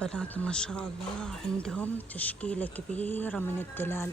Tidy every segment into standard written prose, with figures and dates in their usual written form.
بنات ما شاء الله عندهم تشكيلة كبيرة من الدلال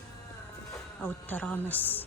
أو الترامس،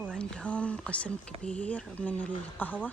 وعندهم قسم كبير من القهوة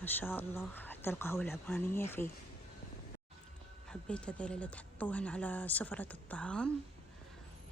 ما شاء الله، حتى القهوة العمانية فيه. حبيت هذيل اللي تحطوهن على سفرة الطعام،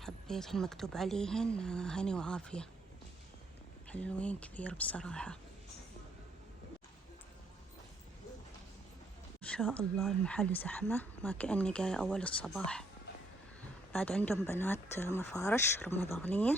حبيتهن مكتوب عليهن هني وعافية، حلوين كثير بصراحة. ما شاء الله المحل زحمة ما كأني جاية أول الصباح. بعد عندهم بنات مفارش رمضانية،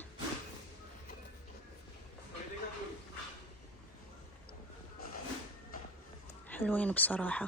حلوين بصراحة.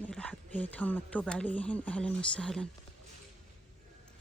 اللي حبيتهم مكتوب عليهن أهلا وسهلا،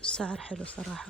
السعر حلو صراحة.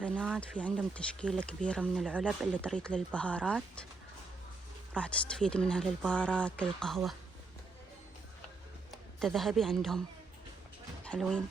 بنات في عندهم تشكيلة كبيرة من العلب اللي تريد للبهارات، راح تستفيد منها للبهارات للقهوة. ذهبي عندهم حلوين.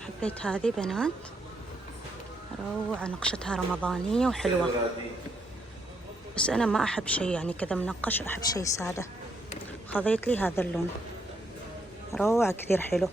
حبيت هذه بنات، روعة، نقشتها رمضانية وحلوة، بس أنا ما أحب شيء يعني كذا منقش، أحب شيء سادة. خذيت لي هذا اللون، روعة كثير حلو.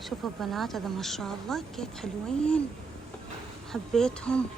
شوفوا بنات هذا ما شاء الله كيف حلوين، حبيتهم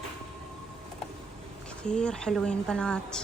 كثير حلوين بنات.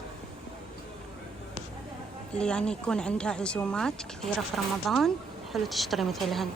اللي يعني يكون عندها عزومات كثيرة في رمضان حلو تشتري مثلهن،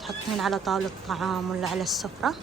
تحطين على طاولة الطعام ولا على السفرة،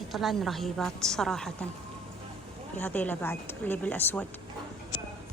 يطلعن رهيبات صراحة. في هذيلا بعد اللي بالأسود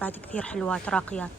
بعد كثير حلوات راقيات.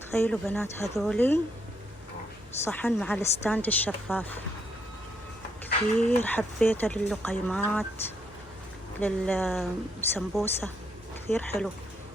تخيلوا بنات هذولي صحن مع الستاند الشفاف، كثير حبيته للقيمات للسمبوسة، كثير حلو.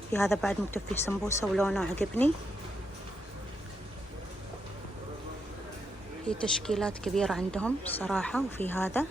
في هذا بعد مكتوب فيه سمبوسة ولونه عجبني. في تشكيلات كبيرة عندهم صراحة، وفي هذا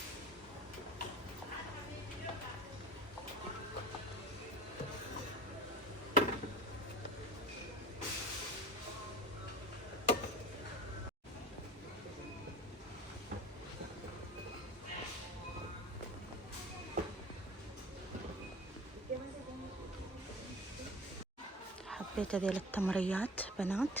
حبيت هذيل التمريات بنات،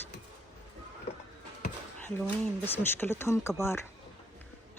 حلوين بس مشكلتهم كبار،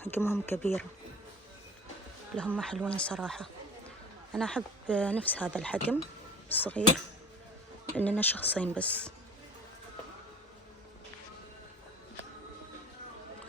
حجمهم كبير، لهم حلوين صراحة. أنا أحب نفس هذا الحجم الصغير لأننا شخصين بس.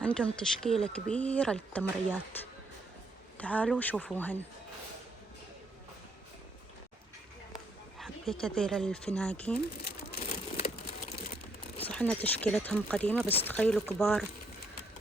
عندهم تشكيلة كبيرة للتمريات، تعالوا شوفوهن. حبيت هذيل الفناجين، صح ان تشكيلتهم قديمة بس تخيلوا كبار،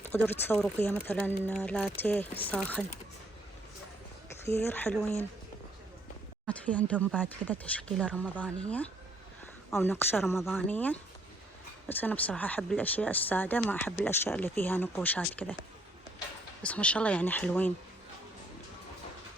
تقدروا تصوروا فيها مثلا لاتيه ساخن، كثير حلوين. في عندهم بعد كذا تشكيلة رمضانية أو نقشة رمضانية، بس أنا بصراحة أحب الأشياء السادة، ما أحب الأشياء اللي فيها نقوشات كذا، بس ما شاء الله يعني حلوين.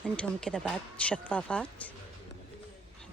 عندهم كذا بعد شفافات،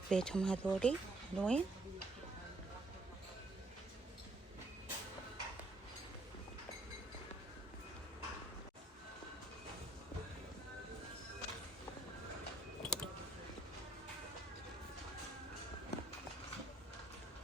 حبيتهم هذولي حلوين.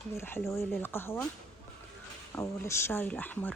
هذول حلوين للقهوة أو للشاي الأحمر.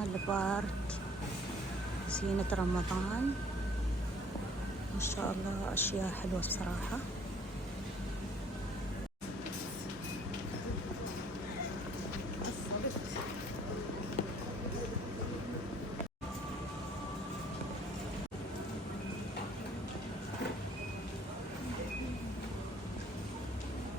البارت، زينة رمضان، ما شاء الله أشياء حلوة بصراحة.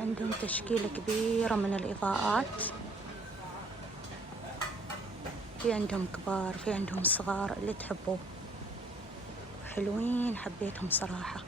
عندهم تشكيلة كبيرة من الإضاءات، في عندهم كبار، في عندهم صغار، اللي تحبوه، حلوين، حبيتهم صراحة.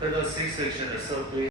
The C-section is so clean.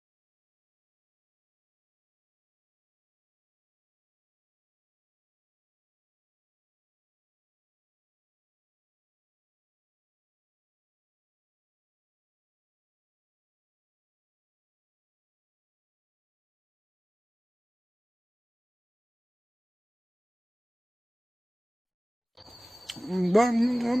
Bam, bam.